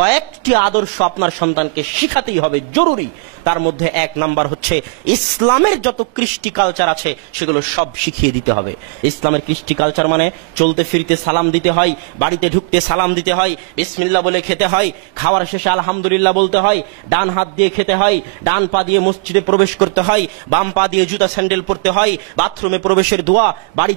কয়েকটি আদর্শ আপনার সন্তানকে শিখাতেই হবে, জরুরি। তার মধ্যে 1 নাম্বার হচ্ছে ইসলামের যত কৃষ্টি কালচার আছে সেগুলো সব শিখিয়ে দিতে হবে। ইসলামের কৃষ্টি কালচার মানে চলতে ফিরতে সালাম দিতে হয়, বাড়িতে ঢুকতে সালাম দিতে হয়, বিসমিল্লাহ বলে খেতে হয়, খাওয়ার শেষে আলহামদুলিল্লাহ বলতে হয়, ডান হাত দিয়ে খেতে হয়, ডান পা দিয়ে মসজিদে প্রবেশ করতে হয়, বাম পা দিয়ে জুতা স্যান্ডেল পরতে হয়, বাথরুমে প্রবেশের দোয়া, বাড়ি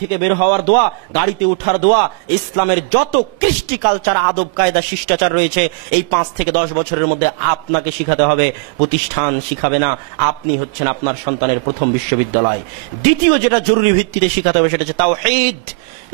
থেকে বের হওয়ার দোয়া, গাড়িতে ওঠার দোয়া। ইসলামের যত কৃষ্টি কালচার, আদব কায়দা, শিষ্টাচার রয়েছে এই 5 থেকে 10 বছরের মধ্যে আপনাকে শিখাতে হবে, প্রতিষ্ঠান শিখাবে না। আপনি হচ্ছেন আপনার সন্তানের প্রথম বিশ্ববিদ্যালয়। দ্বিতীয় যেটা জরুরি ভিত্তিতে শিখাতে হবে সেটা হচ্ছে তাওহীদ।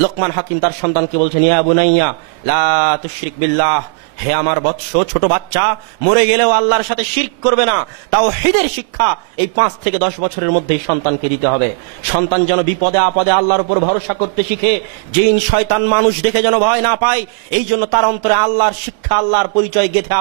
লোকমান হাকিম তার সন্তানকে বলছেন, ইয়া বুনাইয়া লা তুশরিক বিল্লাহ, হে আমার বৎস, ছোট বাচ্চা, মরে গেলেও আল্লাহর সাথে শিরক করবে না। তাওহীদের শিক্ষা এই 5 থেকে 10 বছরের মধ্যেই সন্তানকে দিতে হবে। সন্তান যেন বিপদে আপদে আল্লাহর উপর ভরসা করতে শিখে, জিন শয়তান মানুষ দেখে যেন ভয় না পায়, এই জন্য তার অন্তরে আল্লাহর শিক্ষা, আল্লাহর পরিচয় গেঁথে